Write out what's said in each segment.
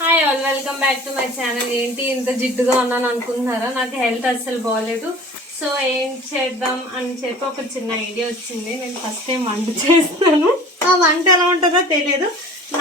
Hi all, welcome back to my channel. ఏంటి ఇంత జిడ్డుగా ఉన్నాను అనుకుంటున్నారా? నాకు హెల్త్ అస్సలు బాగాలేదు. సో ఏం చేద్దాం అని చెప్పి ఒక చిన్న ఐడియా వచ్చింది. నేను ఫస్ట్ టైం వంట చేస్తున్నాను. ఆ వంట ఎలా ఉంటుందో తెలియదు.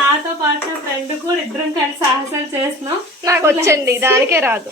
నాతో పాటు నా ఫ్రెండ్ కూడా ఇద్దరం కలిసి సాహసాలు చేస్తున్నాం. నాకు వచ్చండి, దానికే రాదు.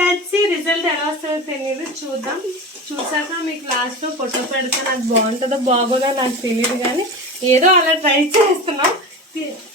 లెట్స్ రిజల్ట్ ఎలా వస్తుందో తెలియదు, చూద్దాం. చూసాక మీకు లాస్ట్ లో ఫోటో పెడితే నాకు బాగుంటుందో బాగోదో నాకు తెలియదు, కానీ ఏదో అలా ట్రై చేస్తున్నాం.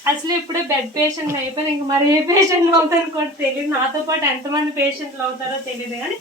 అసలు ఇప్పుడే బెడ్ పేషెంట్ అయిపోయింది, ఇంక మరి ఏ పేషెంట్లు అవుతారని కూడా తెలియదు. నాతో పాటు ఎంతమంది పేషెంట్లు అవుతారో తెలియదు, కానీ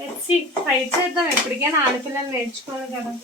లెట్స్ ట్రై చేద్దాం. ఎప్పటికైనా ఆడపిల్లలు నేర్చుకోవాలి కదా.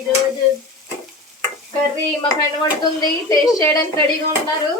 ఈరోజు కర్రీ మా ఫ్రెండ్ వండుతుంది, టేస్ట్ చేయడానికి రెడీగా ఉన్నారు.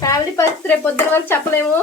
ఫ్యామిలీ పరిస్థితి రేపు పొద్దున వరకు చెప్పలేము.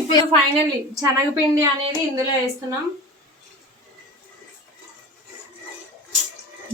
ఇప్పుడు ఫైనల్లీ శనగపిండి అనేది ఇందులో వేస్తున్నాం.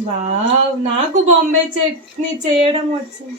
వావ్, నాకు బాంబే చట్నీ చేయడం వచ్చింది.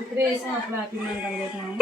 ఇప్పుడు వేసాం, అప్పుడు ఆపినాం.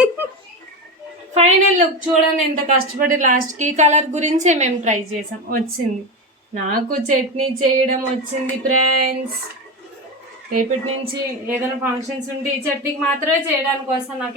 ఫైనల్ లుక్ చూడండి, ఎంత కష్టపడి లాస్ట్కి కలర్ గురించే మేము ట్రై చేసాం, వచ్చింది. నాకు చట్నీ చేయడం వచ్చింది ఫ్రెండ్స్. రేపటి నుంచి ఏదైనా ఫంక్షన్స్ ఉంటే ఈ చట్నీకి మాత్రమే చేయడానికి వస్తాను. నాకు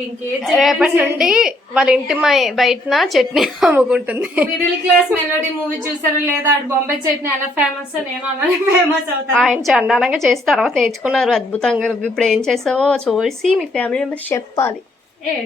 రేపటి నుండి వాళ్ళ ఇంటి బయట చట్నీ అమ్ముకుంటుంది. మిడిల్ క్లాస్ మెలోడీ మూవీ చూసారా లేదా? అటు బొంబాయి చట్నీ ఎలా ఫేమస్, నేను అలానే ఫేమస్ అవుతాను. ఆయన చండాలంగా చేసి తర్వాత నేర్చుకున్నారు అద్భుతంగా. ఇప్పుడు ఏం చేసావో చూసి మీ ఫ్యామిలీ మెంబర్స్ చెప్పాలి.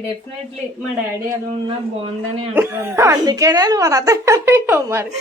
డెఫినెట్లీ మా డాడీ ఎలా ఉన్నా బాగుందని అంటారు. అందుకే నేను మరి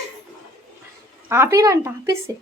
ఆపిరంట ఆపిస్తే